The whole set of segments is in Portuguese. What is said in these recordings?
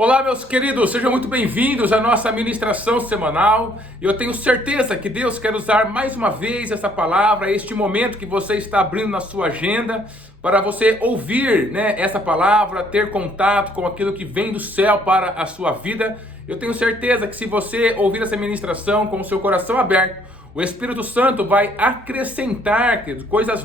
Olá, meus queridos, sejam muito bem-vindos à nossa ministração semanal. Eu tenho certeza que Deus quer usar mais uma vez essa palavra, este momento que você está abrindo na sua agenda, para você ouvir, essa palavra, ter contato com aquilo que vem do céu para a sua vida. Eu tenho certeza que se você ouvir essa ministração com o seu coração aberto, o Espírito Santo vai acrescentar coisas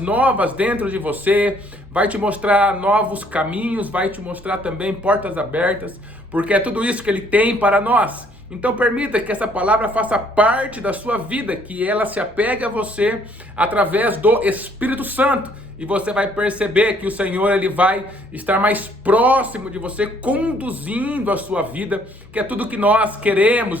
novas dentro de você, vai te mostrar novos caminhos, vai te mostrar também portas abertas, porque é tudo isso que Ele tem para nós. Então permita que essa palavra faça parte da sua vida, que ela se apegue a você através do Espírito Santo. E você vai perceber que o Senhor ele vai estar mais próximo de você, conduzindo a sua vida, que é tudo que nós queremos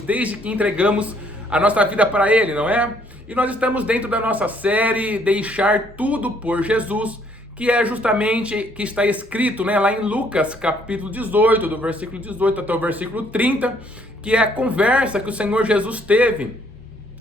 desde que entregamos a nossa vida para Ele, não é? E nós estamos dentro da nossa série Deixar Tudo por Jesus, que é justamente que está escrito, lá em Lucas capítulo 18, do versículo 18 até o versículo 30, que é a conversa que o Senhor Jesus teve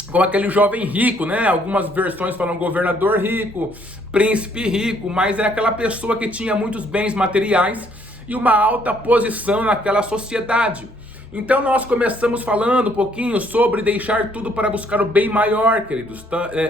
com aquele jovem rico, Algumas versões falam governador rico, príncipe rico, mas é aquela pessoa que tinha muitos bens materiais e uma alta posição naquela sociedade. Então nós começamos falando um pouquinho sobre deixar tudo para buscar o bem maior, queridos.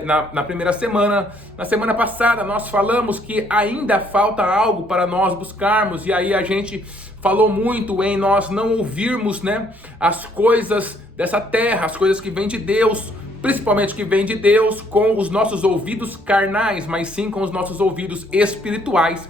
Na primeira semana, na semana passada, nós falamos que ainda falta algo para nós buscarmos, e aí a gente falou muito em nós não ouvirmos, as coisas dessa terra, as coisas que vêm de Deus, principalmente que vêm de Deus, com os nossos ouvidos carnais, mas sim com os nossos ouvidos espirituais.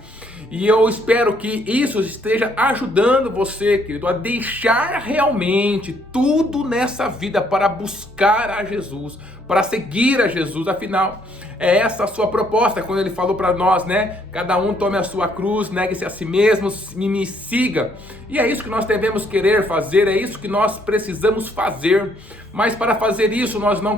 E eu espero que isso esteja ajudando você, querido, a deixar realmente tudo nessa vida para buscar a Jesus, para seguir a Jesus. Afinal, é essa a sua proposta, quando Ele falou para nós, Cada um tome a sua cruz, negue-se a si mesmo, me siga. E é isso que nós devemos querer fazer, é isso que nós precisamos fazer. Mas para fazer isso, nós não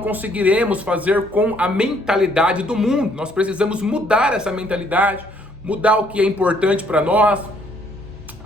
conseguiremos fazer com a mentalidade do mundo. Nós precisamos mudar essa mentalidade, mudar o que é importante para nós,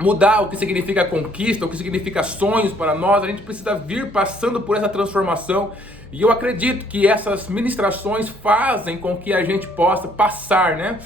mudar o que significa conquista, o que significa sonhos para nós. A gente precisa vir passando por essa transformação, e eu acredito que essas ministrações fazem com que a gente possa passar,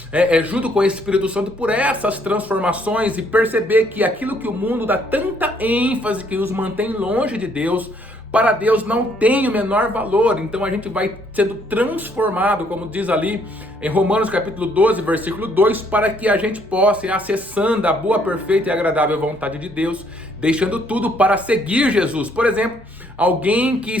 junto com o Espírito Santo, por essas transformações e perceber que aquilo que o mundo dá tanta ênfase, que nos mantém longe de Deus, para Deus não tem o menor valor. Então a gente vai sendo transformado, como diz ali em Romanos capítulo 12, versículo 2, para que a gente possa ir acessando a boa, perfeita e agradável vontade de Deus, deixando tudo para seguir Jesus. Por exemplo, alguém que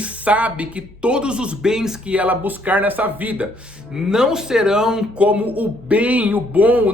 sabe que todos os bens que ela buscar nessa vida não serão como o bem, o bom,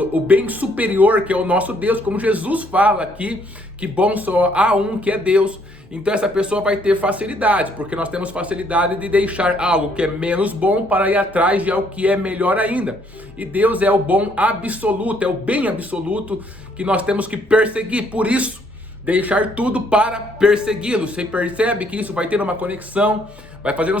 o bem superior que é o nosso Deus, como Jesus fala aqui, que bom só há um, que é Deus. Então essa pessoa vai ter facilidade, porque nós temos facilidade de deixar algo que é menos bom para ir atrás de algo que é melhor ainda. E Deus é o bom absoluto, é o bem absoluto que nós temos que perseguir. Por isso, deixar tudo para persegui-lo. Você percebe que isso vai ter uma conexão, vai fazer um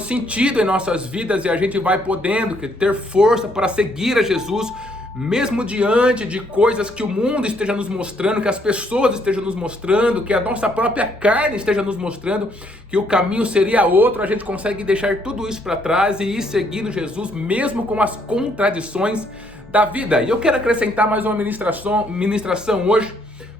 sentido em nossas vidas, e a gente vai podendo ter força para seguir a Jesus, mesmo diante de coisas que o mundo esteja nos mostrando, que as pessoas estejam nos mostrando, que a nossa própria carne esteja nos mostrando que o caminho seria outro. A gente consegue deixar tudo isso para trás e ir seguindo Jesus, mesmo com as contradições da vida. E eu quero acrescentar mais uma ministração hoje,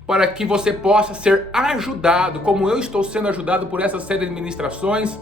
para que você possa ser ajudado, como eu estou sendo ajudado por essa série de ministrações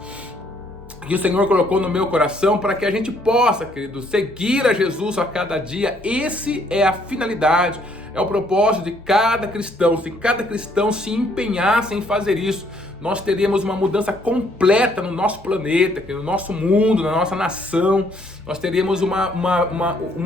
que o Senhor colocou no meu coração, para que a gente possa, querido, seguir a Jesus a cada dia. Esse é a finalidade, é o propósito de cada cristão. Se cada cristão se empenhasse em fazer isso, nós teríamos uma mudança completa no nosso planeta, no nosso mundo, na nossa nação. Nós teríamos uma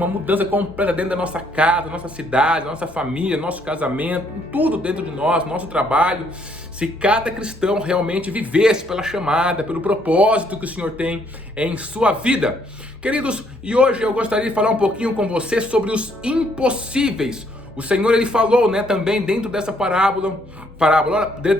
mudança completa dentro da nossa casa, da nossa cidade, da nossa família, nosso casamento, tudo dentro de nós, nosso trabalho. Se cada cristão realmente vivesse pela chamada, pelo propósito que o Senhor tem em sua vida. Queridos, e hoje eu gostaria de falar um pouquinho com você sobre os impossíveis. O Senhor ele falou, também dentro dessa parábola,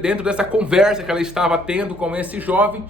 dentro dessa conversa que ela estava tendo com esse jovem,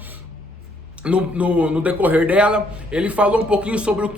no decorrer dela, ele falou um pouquinho sobre o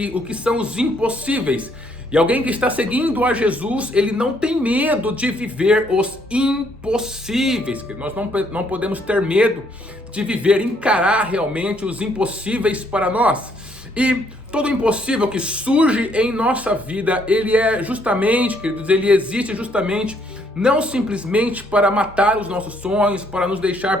que são os impossíveis. E alguém que está seguindo a Jesus, ele não tem medo de viver os impossíveis. Nós não podemos ter medo de viver, encarar realmente os impossíveis para nós. E todo impossível que surge em nossa vida, ele é justamente, queridos, ele existe justamente não simplesmente para matar os nossos sonhos, para nos deixar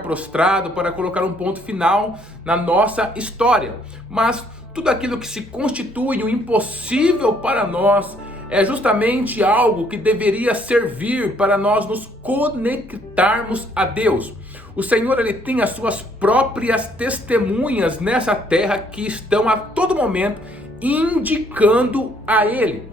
prostrado, para colocar um ponto final na nossa história, mas tudo aquilo que se constitui o impossível para nós é justamente algo que deveria servir para nós nos conectarmos a Deus. O Senhor, ele tem as suas próprias testemunhas nessa terra que estão a todo momento indicando a Ele.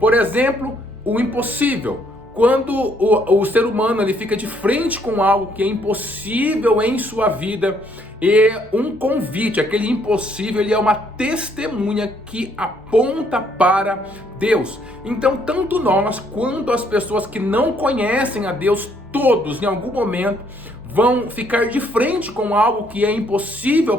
Por exemplo, o impossível. Quando o ser humano ele fica de frente com algo que é impossível em sua vida, e um convite, aquele impossível, ele é uma testemunha que aponta para Deus. Então, tanto nós quanto as pessoas que não conhecem a Deus, todos em algum momento vão ficar de frente com algo que é impossível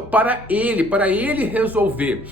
para Ele resolver.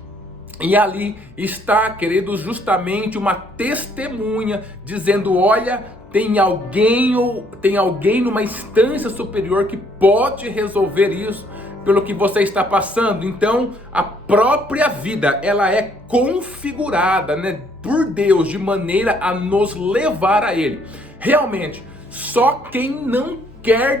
E ali está, queridos, justamente uma testemunha dizendo: olha, tem alguém numa instância superior que pode resolver isso pelo que você está passando. Então, a própria vida, ela é configurada, né, por Deus de maneira a nos levar a Ele. Realmente, só quem não quer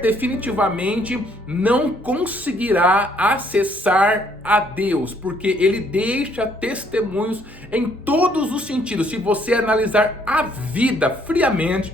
definitivamente não conseguirá acessar a Deus, porque Ele deixa testemunhos em todos os sentidos. Se você analisar a vida friamente,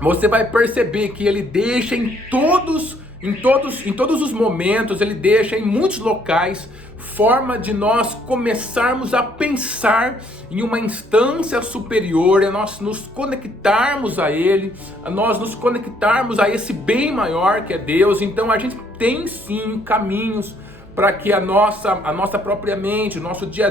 você vai perceber que Ele deixa em todos os momentos, Ele deixa em muitos locais forma de nós começarmos a pensar em uma instância superior, é nós nos conectarmos a Ele, nós nos conectarmos a esse bem maior que é Deus. Então a gente tem sim caminhos para que a nossa própria mente, o nosso dia a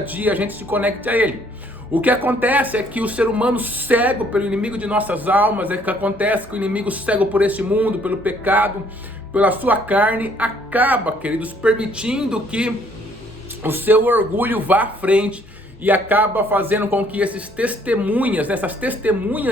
dia, a gente se conecte a Ele. O que acontece é que o ser humano cego pelo inimigo de nossas almas, é que acontece que o inimigo cego por este mundo, pelo pecado, pela sua carne, acaba, queridos, permitindo que o seu orgulho vá à frente e acaba fazendo com que essas testemunhas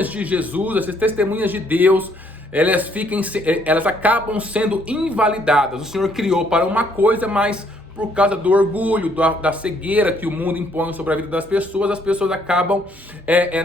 de Jesus, essas testemunhas de Deus, elas acabam sendo invalidadas. O Senhor criou para uma coisa, mas por causa do orgulho, da cegueira que o mundo impõe sobre a vida das pessoas, as pessoas acabam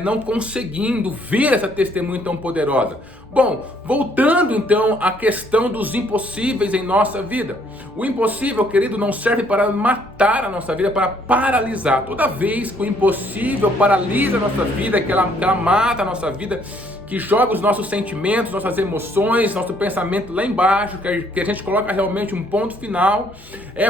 não conseguindo ver essa testemunha tão poderosa. Bom, voltando então à questão dos impossíveis em nossa vida. O impossível, querido, não serve para matar a nossa vida, para paralisar. Toda vez que o impossível paralisa a nossa vida, que ela mata a nossa vida, que joga os nossos sentimentos, nossas emoções, nosso pensamento lá embaixo, que a gente coloca realmente um ponto final, é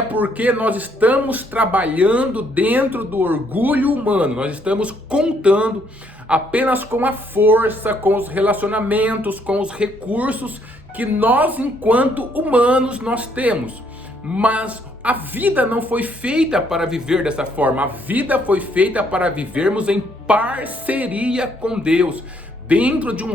porque nós estamos trabalhando dentro do orgulho humano. Nós estamos contando apenas com a força, com os relacionamentos, com os recursos que nós, enquanto humanos, nós temos. Mas a vida não foi feita para viver dessa forma. A vida foi feita para vivermos em parceria com Deus, dentro de um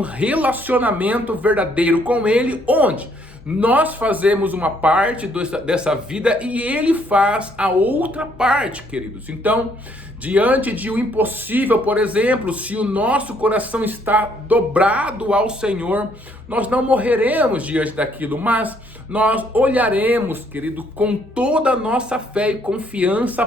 relacionamento verdadeiro com Ele, onde nós fazemos uma parte dessa vida e Ele faz a outra parte, queridos. Então, diante de um impossível, por exemplo, se o nosso coração está dobrado ao Senhor, nós não morreremos diante daquilo, mas nós olharemos, querido, com toda a nossa fé e confiança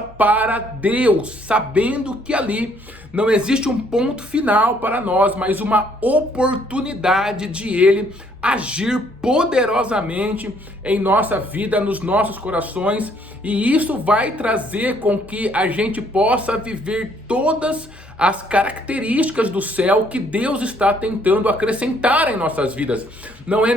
para Deus, sabendo que ali não existe um ponto final para nós, mas uma oportunidade de Ele agir poderosamente em nossa vida, nos nossos corações, e isso vai trazer com que a gente possa viver todas as características do céu que Deus está tentando acrescentar em nossas vidas. Não é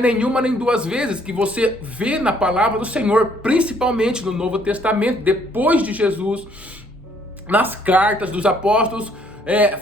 nenhuma nem duas vezes que você vê na palavra do Senhor, principalmente no Novo Testamento, depois de Jesus, nas cartas dos apóstolos,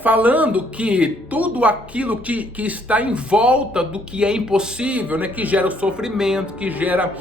falando que tudo aquilo que está em volta do que é impossível, né, que gera o sofrimento, que gera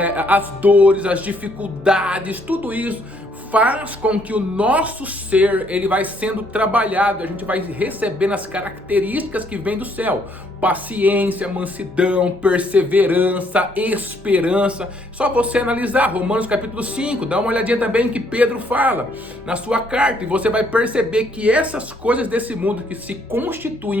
as dores, as dificuldades, tudo isso faz com que o nosso ser ele vai sendo trabalhado, a gente vai recebendo as características que vêm do céu: paciência, mansidão, perseverança, esperança. Só você analisar Romanos capítulo 5, dá uma olhadinha também que Pedro fala na sua carta, e você vai perceber que essas coisas desse mundo que se constituem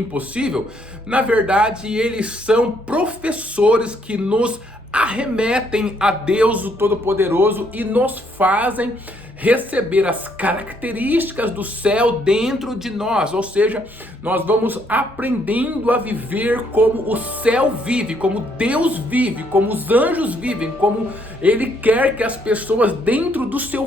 impossível, na verdade eles são professores que nos arremetem a Deus o Todo-Poderoso e nos fazem receber as características do céu dentro de nós, ou seja, nós vamos aprendendo a viver como o céu vive, como Deus vive, como os anjos vivem, como Ele quer que as pessoas dentro do seu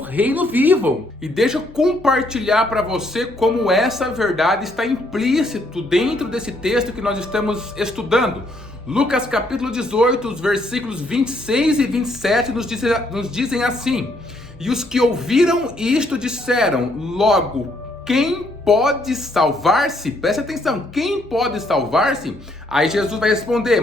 reino vivam. E deixa eu compartilhar para você como essa verdade está implícito dentro desse texto que nós estamos estudando. Lucas capítulo 18, os versículos 26 e 27 nos dizem assim: e os que ouviram isto disseram logo, quem pode salvar-se? Preste atenção, quem pode salvar-se? Aí Jesus vai responder,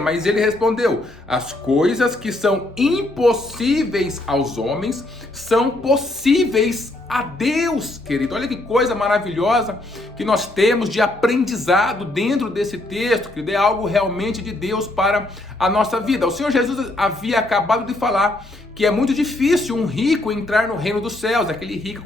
mas ele respondeu: as coisas que são impossíveis aos homens são possíveis a Deus, querido. Olha que coisa maravilhosa que nós temos de aprendizado dentro desse texto, que é algo realmente de Deus para a nossa vida. O Senhor Jesus havia acabado de falar que é muito difícil um rico entrar no reino dos céus, aquele rico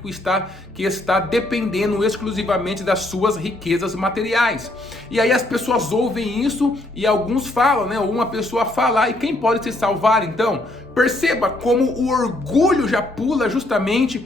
que está dependendo exclusivamente das suas riquezas materiais. E aí as pessoas ouvem isso e alguns falam, né? Ou uma pessoa fala, e quem pode se salvar então? Perceba como o orgulho já pula justamente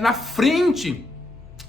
na frente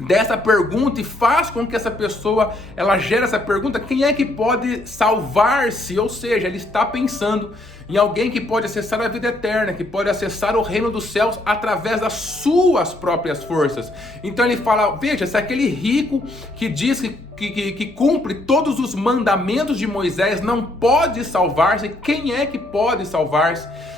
dessa pergunta e faz com que essa pessoa, ela gere essa pergunta, quem é que pode salvar-se? Ou seja, ele está pensando em alguém que pode acessar a vida eterna, que pode acessar o reino dos céus através das suas próprias forças. Então ele fala, veja, se aquele rico que diz que cumpre todos os mandamentos de Moisés não pode salvar-se, quem é que pode salvar-se?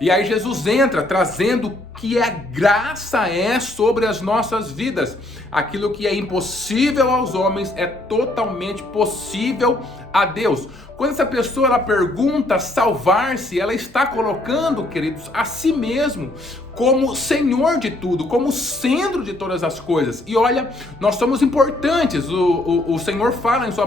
E aí Jesus entra trazendo que a graça é sobre as nossas vidas. Aquilo que é impossível aos homens é totalmente possível a Deus. Quando essa pessoa ela pergunta salvar-se, ela está colocando, queridos, a si mesmo como Senhor de tudo, como centro de todas as coisas. E olha, nós somos importantes. O Senhor fala em sua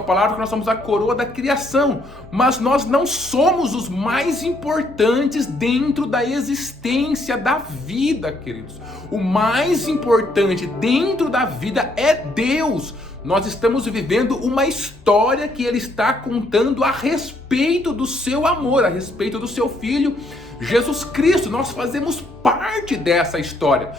palavra que nós somos a coroa da criação, mas nós não somos os mais importantes dentro da existência da vida, queridos. O mais importante dentro da vida é Deus. Nós estamos vivendo uma história que Ele está contando a respeito do seu amor, a respeito do seu Filho Jesus Cristo. Nós fazemos parte dessa história.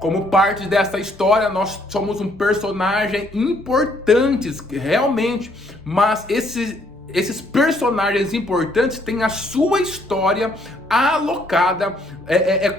Como parte dessa história, nós somos um personagem importante, realmente, mas esses personagens importantes têm a sua história alocada,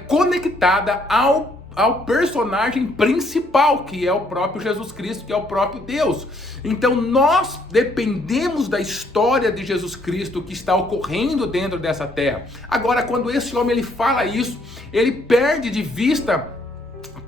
conectada ao personagem principal, que é o próprio Jesus Cristo, que é o próprio Deus. Então nós dependemos da história de Jesus Cristo que está ocorrendo dentro dessa terra. Agora, quando esse homem ele fala isso, ele perde de vista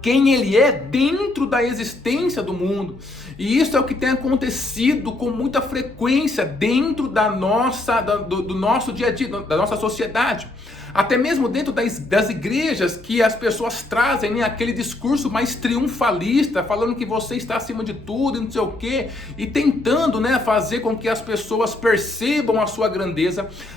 quem ele é dentro da existência do mundo. E isso é o que tem acontecido com muita frequência dentro do nosso dia a dia, da nossa sociedade. Até mesmo dentro das igrejas, que as pessoas trazem, né, aquele discurso mais triunfalista, falando que você está acima de tudo e não sei o quê, e tentando, né, fazer com que as pessoas percebam a sua grandeza,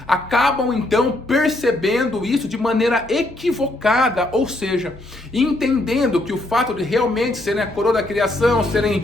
acabam então percebendo isso de maneira equivocada, ou seja, entendendo que o fato de realmente serem a coroa da criação, serem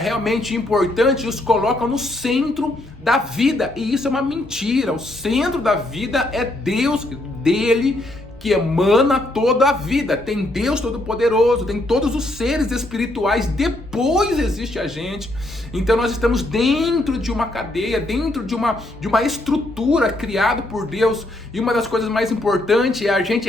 realmente importantes, os colocam no centro da vida, e isso é uma mentira. O centro da vida é Deus, dele que emana toda a vida. Tem Deus Todo-Poderoso, tem todos os seres espirituais, depois existe a gente. Então nós estamos dentro de uma cadeia, dentro de uma estrutura criada por Deus, e uma das coisas mais importantes é a gente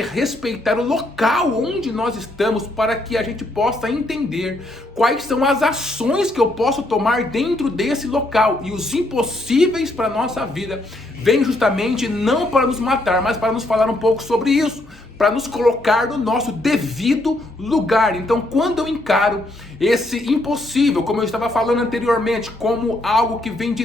respeitar o local onde nós estamos, para que a gente possa entender quais são as ações que eu posso tomar dentro desse local. E os impossíveis para a nossa vida vêm justamente não para nos matar, mas para nos falar um pouco sobre isso, para nos colocar no nosso devido lugar. Então, quando eu encaro esse impossível, como eu estava falando anteriormente, como algo que vem de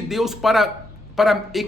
Deus para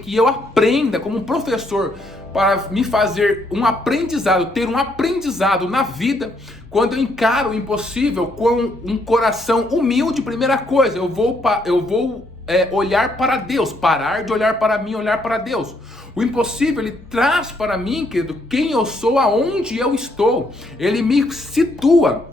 que eu aprenda como um professor, para me fazer um aprendizado, ter um aprendizado na vida, quando eu encaro o impossível com um coração humilde, primeira coisa, eu vou olhar para Deus, parar de olhar para mim, olhar para Deus. O impossível, ele traz para mim, querido, quem eu sou, aonde eu estou. Ele me situa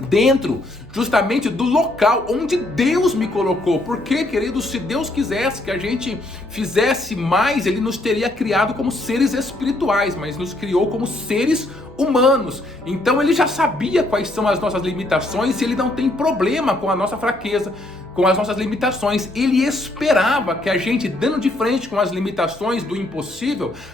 dentro justamente do local onde Deus me colocou. Porque, querido, se Deus quisesse que a gente fizesse mais, Ele nos teria criado como seres espirituais, mas nos criou como seres humanos. Então Ele já sabia quais são as nossas limitações e Ele não tem problema com a nossa fraqueza, com as nossas limitações. Ele esperava que a gente, dando de frente com as limitações do impossível,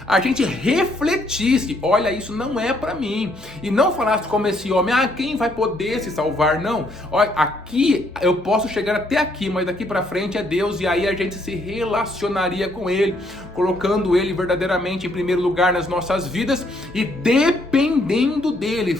a gente refletisse: olha, isso não é para mim. E não falasse como esse homem: ah, quem vai poder se salvar? Não. Olha, aqui eu posso chegar até aqui, mas daqui para frente é Deus. E aí a gente se relacionaria com Ele, colocando Ele verdadeiramente em primeiro lugar nas nossas vidas e dependendo dEle,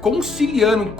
conciliando,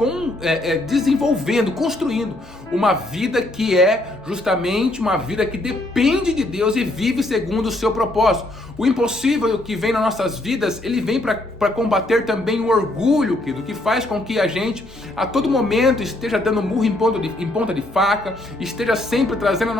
desenvolvendo, construindo uma vida que é justamente uma vida que depende de Deus e vive segundo o seu propósito. O impossível que vem nas nossas vidas, ele vem para combater também o orgulho, que faz com que a gente a todo momento esteja dando murro em ponta de faca, esteja sempre trazendo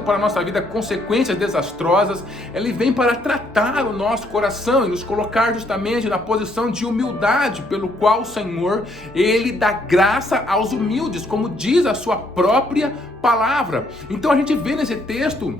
para a nossa vida consequências desastrosas. Ele vem para tratar o nosso coração e nos colocar justamente na posição de humildade, pelo qual o Senhor, Ele dá graça aos humildes, como diz a sua própria palavra. Então a gente vê nesse texto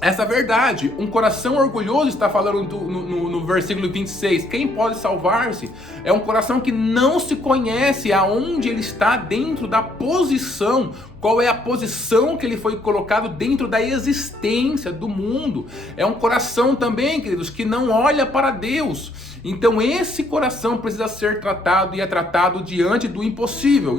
essa verdade. Um coração orgulhoso, está falando no versículo 26, quem pode salvar-se? É um coração que não se conhece aonde ele está dentro da posição, qual é a posição que ele foi colocado dentro da existência do mundo. É um coração também, queridos, que não olha para Deus. Então esse coração precisa ser tratado e é tratado diante do impossível.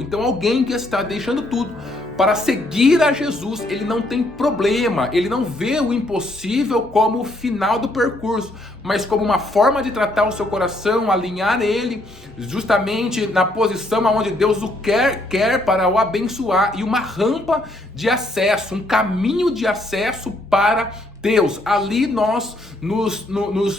Então alguém que está deixando tudo para seguir a Jesus, ele não tem problema, ele não vê o impossível como o final do percurso, mas como uma forma de tratar o seu coração, alinhar ele justamente na posição aonde Deus o quer para o abençoar, e uma rampa de acesso, um caminho de acesso para Deus. Ali nós nos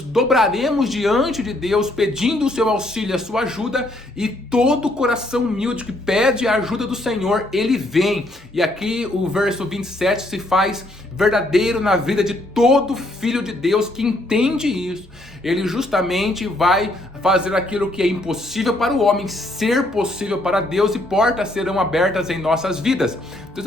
dobraremos diante de Deus, pedindo o seu auxílio, a sua ajuda, e todo coração humilde que pede a ajuda do Senhor, ele vem. E aqui o verso 27 se faz verdadeiro na vida de todo filho de Deus que entende isso. Ele justamente vai fazer aquilo que é impossível para o homem ser possível para Deus, e portas serão abertas em nossas vidas. Deus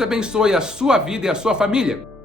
abençoe a sua vida e a sua família.